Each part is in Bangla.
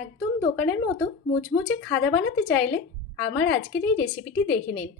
একদম দোকানের মতো মুচমুচে খাজা বানাতে চাইলে আমার আজকের এই রেসিপিটি দেখে নিন।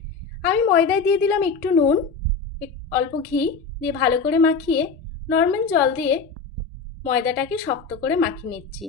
আমি ময়দায় দিয়ে দিলাম একটু নুন, অল্প ঘি দিয়ে ভালো করে মাখিয়ে নর্মাল জল দিয়ে ময়দাটাকে শক্ত করে মাখিয়ে নিচ্ছি।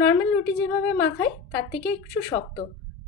নর্মাল রুটি যেভাবে মাখাই তার থেকে একটু শক্ত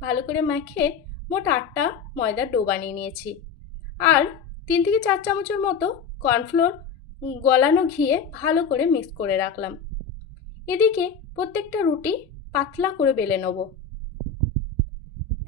ভালো করে মাখিয়ে মোট 8টা ময়দার ডো বানিয়ে নিয়েছি। আর 3 থেকে 4 চামচের মতো কর্নফ্লোর গলানো ঘিয়ে ভালো করে মিক্স করে রাখলাম। এদিকে প্রত্যেকটা রুটি পাতলা করে বেলে নেব।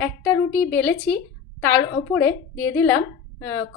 একটা রুটি বেলেছি, তার উপরে দিয়ে দিলাম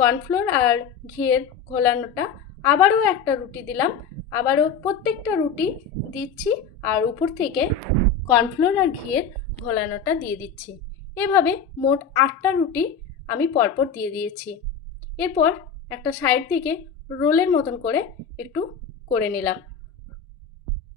কর্নফ্লোর আর ঘিয়ের ঘোলানোটা। আবারও একটা রুটি দিলাম, আবারও প্রত্যেকটা রুটি দিচ্ছি আর উপর থেকে কর্নফ্লোর আর ঘিয়ের ঘোলানোটা দিয়ে দিচ্ছি। এভাবে মোট 8টা রুটি আমি পরপর দিয়ে দিয়েছি। এরপর একটা সাইড থেকে রোলের মতন করে একটু করে নিলাম।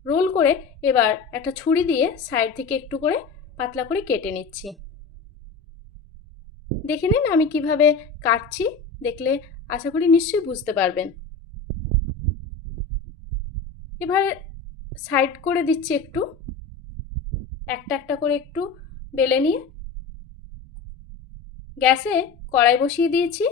রোল করে এবার একটা ছুরি দিয়ে সাইড থেকে একটু করে পাতলা করে কেটে নিচ্ছি। দেখে নিন আমি কিভাবে কাটছি, দেখলে আশা করি নিশ্চয়ই বুঝতে পারবেন। এবার সাইড করে দিচ্ছি, একটু একটা একটা করে একটু বেলে নিয়ে গ্যাসে কড়াই বসিয়ে দিয়েছি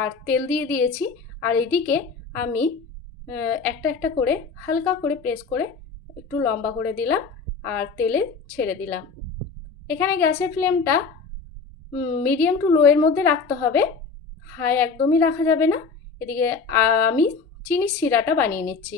আর তেল দিয়ে দিয়েছি। আর এদিকে আমি একটা একটা করে হালকা করে প্রেস করে একটু লম্বা করে দিলাম আর তেলে ছেড়ে দিলাম। এখানে গ্যাসের ফ্লেমটা মিডিয়াম টু লোয়ের মধ্যে রাখতে হবে, হাই একদমই রাখা যাবে না। এদিকে আমি চিনির শিরাটা বানিয়ে নিচ্ছি।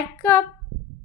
1 কাপ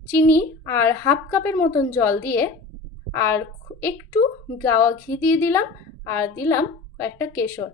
চিনি আর হাফ কাপের মতন জল দিয়ে আর একটু গাওয়া ঘি দিয়ে দিলাম আর দিলাম কয়েকটা কেশর।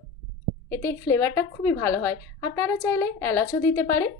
এতে ফ্লেভারটা খুবই ভালো হয়, আপনারা চাইলে এলাচও দিতে পারেন।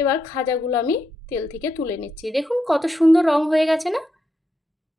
এবার খাজাগুলো আমি তেল থেকে তুলে নিচ্ছি। দেখুন কত সুন্দর রং হয়ে গেছে না।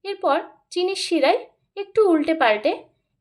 এরপর চিনির শিরায় একটু উল্টে পাল্টে,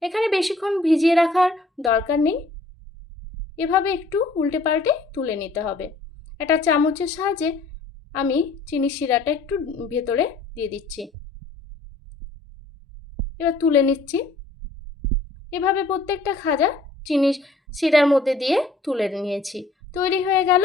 এখানে বেশিক্ষণ ভিজিয়ে রাখার দরকার নেই, এভাবে একটু উল্টে পাল্টে তুলে নিতে হবে। একটা চামচের সাহায্যে আমি চিনির শিরাটা একটু ভেতরে দিয়ে দিচ্ছি, এবার তুলে নিচ্ছি। এভাবে প্রত্যেকটা খাজা চিনির শিরার মধ্যে দিয়ে তুলে নিয়েছি। তৈরি হয়ে গেল,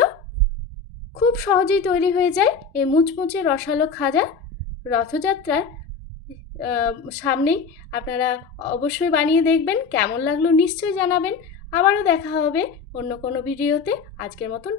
খুব সহজেই তৈরি হয়ে যায় এই মুচমুচে রসালো খাজা। রথযাত্রার সামনেই আপনারা অবশ্যই বানিয়ে দেখবেন, কেমন লাগলো নিশ্চয়ই জানাবেন। আবারও দেখা হবে অন্য কোনো ভিডিওতে। আজকের মতন